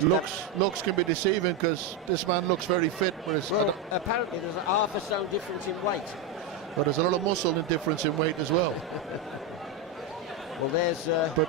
Looks can be deceiving because this man looks very fit. Well, apparently there's a half a stone difference in weight. But there's a lot of muscle and difference in weight as well. Well, there's. But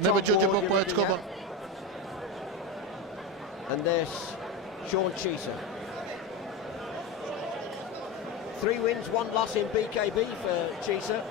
never judge a book by its cover. And there's Shaun Cheesa. 3 wins, 1 loss in BKB for Cheesa.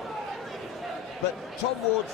But Tom Ward's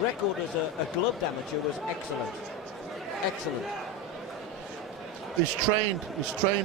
record as a gloved amateur was excellent. Excellent. He's trained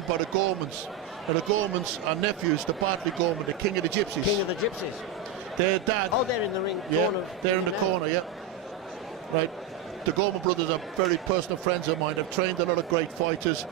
by the Gormans. And the Gormans are nephews to Bartley Gorman, the king of the gypsies. King of the gypsies. Their dad. Oh, they're in the ring. Yeah, corner. they're in the corner, yeah. Right. The Gorman brothers are very personal friends of mine. They've trained a lot of great fighters.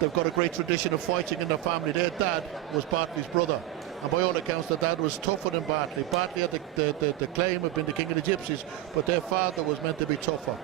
They've got a great tradition of fighting in their family. Their dad was Bartley's brother. And by all accounts, the dad was tougher than Bartley. Bartley had the claim of being the king of the gypsies, but their father was meant to be tougher.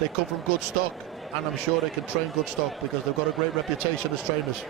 They come from good stock, and I'm sure they can train good stock because they've got a great reputation as trainers.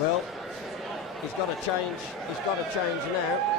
Well, he's got to change. He's got to change now.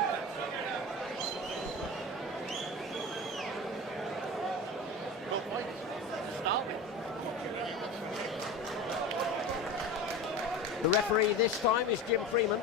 The referee this time is Jim Freeman,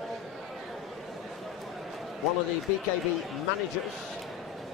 one of the BKB managers,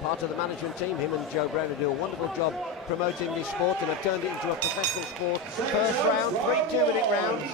part of the management team. Him and Joe Brown do a wonderful job promoting this sport and have turned it into a professional sport. First round, 3 2-minute rounds.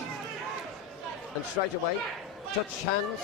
And straight away, touch hands,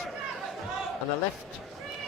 and a left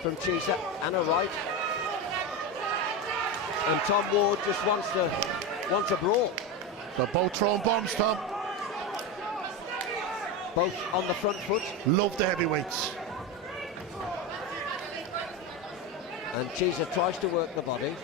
from Cheesa and a right. And Tom Ward just wants a brawl. They're both throwing bombs, Tom. Both on the front foot. Love the heavyweights. And Cheesa tries to work the body,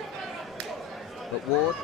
but Ward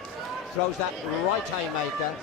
throws that right haymaker,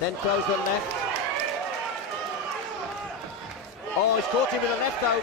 then throws the left. Oh, he's caught him with a left though.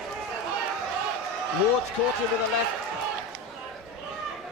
Ward's caught him with a left.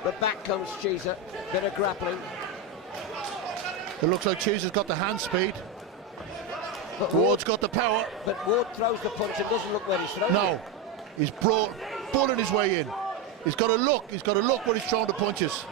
But back comes Cheesa, bit of grappling. It looks like Cheesa's got the hand speed. But Ward's got the power. But Ward throws the punch and doesn't look where he's throwing. No, he's bulling his way in. He's got to look when he's throwing the punches.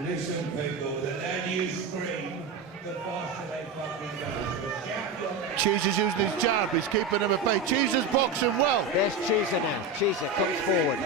Listen, people, the louder you scream, the faster they fucking go. Cheesa's using his jab, he's keeping him at bay. Cheesa's boxing well. There's Cheesa now. Cheesa comes forward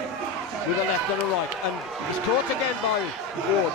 with a left and a right, and he's caught again by Ward.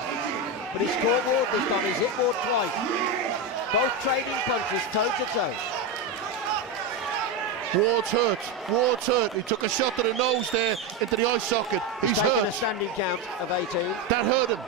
But he's caught Ward this time, he's hit Ward twice. Both trading punches, toe to toe. Ward's hurt. He took a shot to the nose there, into the eye socket. He's hurt. Taking a standing count of 18. That hurt him.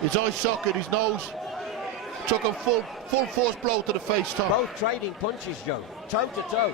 His eye socket, his nose. Took a full force blow to the face, Tom. Both trading punches, Joe, toe to toe.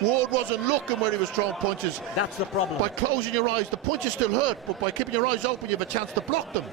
Ward wasn't looking where he was throwing punches. That's the problem. By closing your eyes, the punches still hurt, but by keeping your eyes open, you have a chance to block them.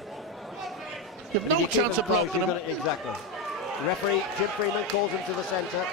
You have no chance of blocking them. Exactly. The referee, Jim Freeman, calls him to the centre.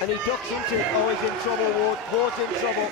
And he ducks into it. Oh, he's in trouble, Ward. Ward's in trouble.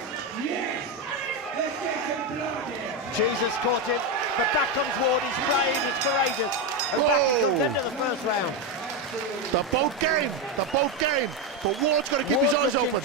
Cheesa's caught him. But back comes Ward, he's brave, he's courageous. And back he comes into the first round. They're both game, but Ward's got to keep his eyes open.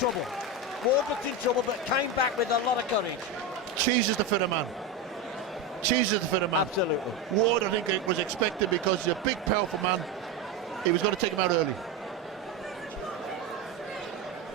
Ward looked in trouble, but came back with a lot of courage. Cheesa's the fitter man. Cheesa's the fitter man. Absolutely. Ward, I think, it was expected because he's a big, powerful man. He was going to take him out early.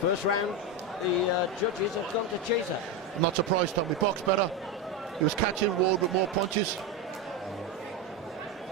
First round, the judges have gone to Cheesa. I'm not surprised, Tom. He boxed better. He was catching Ward with more punches.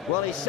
Well, there's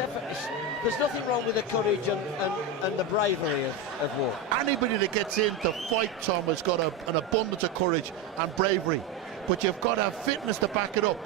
nothing wrong with the courage and the bravery of Ward. Anybody that gets in to fight, Tom, has got an abundance of courage and bravery. But you've got to have fitness to back it up.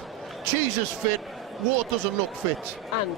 Cheesa's fit, Ward doesn't look fit. And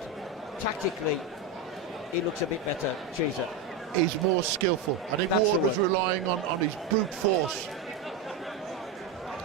tactically, he looks a bit better, Cheesa. He's more skillful. I think Ward was relying on his brute force.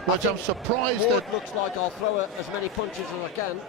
Which I'm surprised Ward that... looks like I'll throw as many punches as I can.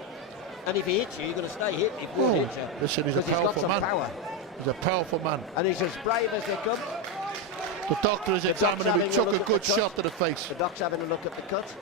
And if he hits you, you're going to stay hit. If Ward hits you. Listen, he's a powerful man. Power. He's a powerful man. And he's as brave as they come. The doctor is examining him. He took a good shot to the face. The doc's having a look at the cut.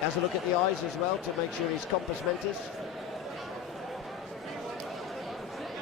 Has a look at the eyes as well to make sure he's compass mentis.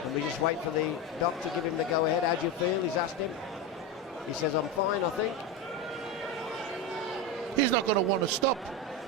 And we just wait for the doc to give him the go-ahead. How do you feel? He's asked him. He says, I'm fine, I think. He's not going to want to stop.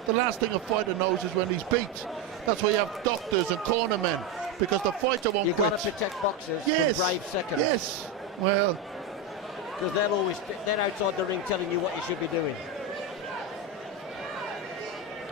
The last thing a fighter knows is when he's beat. That's why you have doctors and cornermen, because the fighter won't quit. You've got to protect boxers from brave seconds. Yes, well... Because they're outside the ring telling you what you should be doing.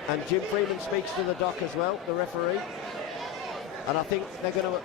And Jim Freeman speaks to the doc as well, the referee. And I think they're going to...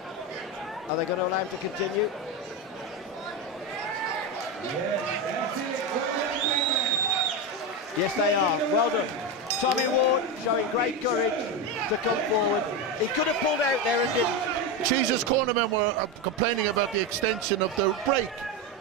Are they going to allow him to continue? Yes, they are. Well done. Tommy Ward showing great courage to come forward. He could have pulled out there and didn't. Cheesa's cornermen were complaining about the extension of the break.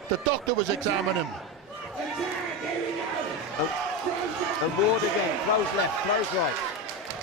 The doctor was examining him. And Ward again, throws left, throws right.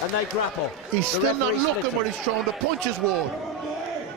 And they grapple. He's still not looking where he's throwing the punches, Ward.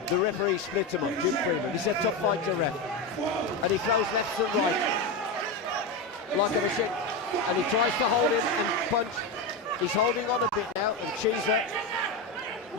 The referee splits him up, Jim Freeman. He said tough fight to ref. And he throws left and right. Like a machine. And he tries to hold him and punch. He's holding on a bit now, and Cheesa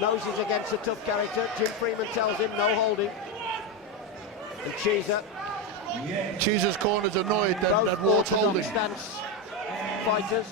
knows he's against a tough character. Jim Freeman tells him no holding. And Cheesa's corner's annoyed that Ward's holding. Stance fighters.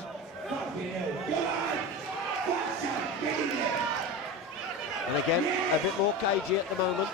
And again, a bit more cagey at the moment.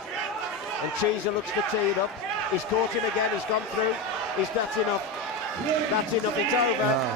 And Cheesa looks to tee it up. He's caught him again, he's gone through. That's enough. That's enough, it's over.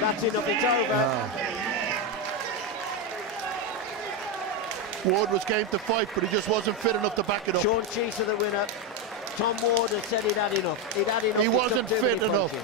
That's enough, it's over. Ward was game to fight, but he just wasn't fit enough to back it up. Shaun Cheesa, the winner. Tom Ward has said he'd had enough. He'd had enough. He wasn't fit enough.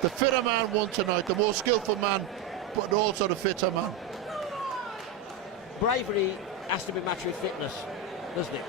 The fitter man won tonight, the more skillful man, but also the fitter man. Bravery has to be matched with fitness, doesn't it?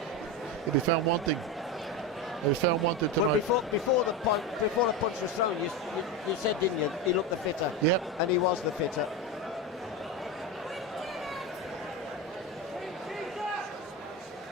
He'll be found wanting. He was found wanting tonight. Well, before the punch was thrown, you said, didn't you? He looked the fitter. Yep. And he was the fitter.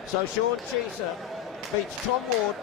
So Shaun Cheesa beats Tom Ward.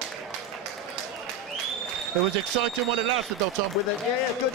It was exciting when it lasted, though, Tom. With a good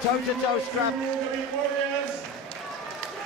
toe-to-toe scrap.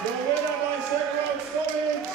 The winner by second stoppage,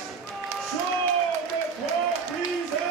Shaun Cheesa.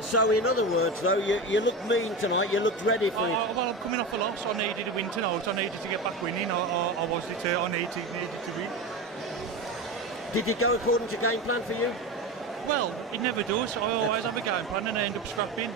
So in other words, though, you looked mean tonight. You looked ready for it. Well, I'm coming off a loss. I needed a win tonight. I needed to get back winning. I was determined. I needed to win. Did it go according to game plan for you? Well, it never does. I always have a game plan and I end up scrapping.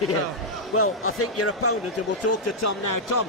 Yeah. So. Well, I think your opponent, and we'll talk to Tom now. Tom,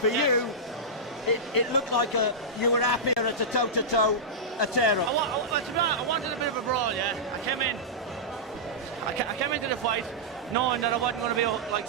for you, it looked like you were happier at a toe-to-toe, a tear-up. I wanted a bit of a brawl, yeah. I came into the fight knowing that I wasn't going to be, like,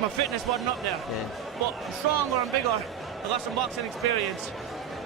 my fitness wasn't up there. Yeah. But stronger and bigger, I got some boxing experience.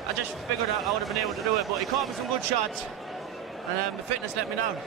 I just figured out I would have been able to do it, but he caught me some good shots, and my fitness let me down.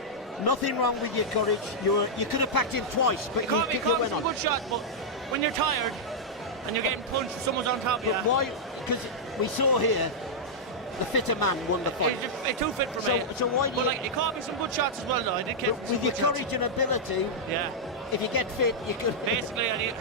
Nothing wrong with your courage. You could have packed him twice, but He caught me some good shots, but when you're tired and you're getting punched, someone's on top of you. But why? Because we saw here, the fitter man won the fight. He's too fit for me. So why? But like, he caught me some good shots as well, though. I did get some with your good shots. courage and ability. Yeah. If you get fit, you could. Basically, I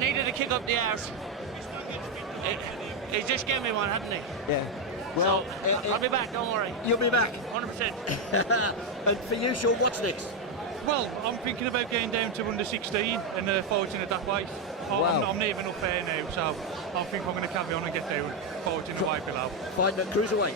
needed to kick up the arse. He just gave me one, hadn't he? Yeah. Well, so, I'll be back, don't worry. You'll be back. 100%. And for you, Shaun, what's next? Well, I'm thinking about getting down to under 16 and fighting at that weight. Wow. I'm not even up there now, so I think I'm going to carry on and get down, fighting the weight below. Fighting at cruiserweight?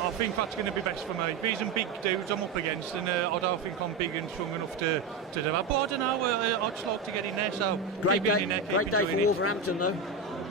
I think that's going to be best for me. These are big dudes I'm up against, and I don't think I'm big and strong enough to do that. But I don't know, I'd just like to get in there, so great keep day, in there, keep great day for Wolverhampton, though.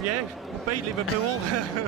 Yeah, beat Liverpool.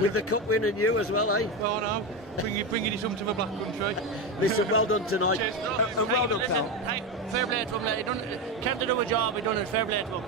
With the cup win and you as well, eh? Well, I know. Bringing it home to the black country. Listen, well done tonight. Cheers. And well done, pal. Fair play to him. He came to do a job, he done it. Fair play to him.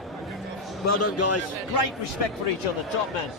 Well done, guys. Great respect for each other. Top man.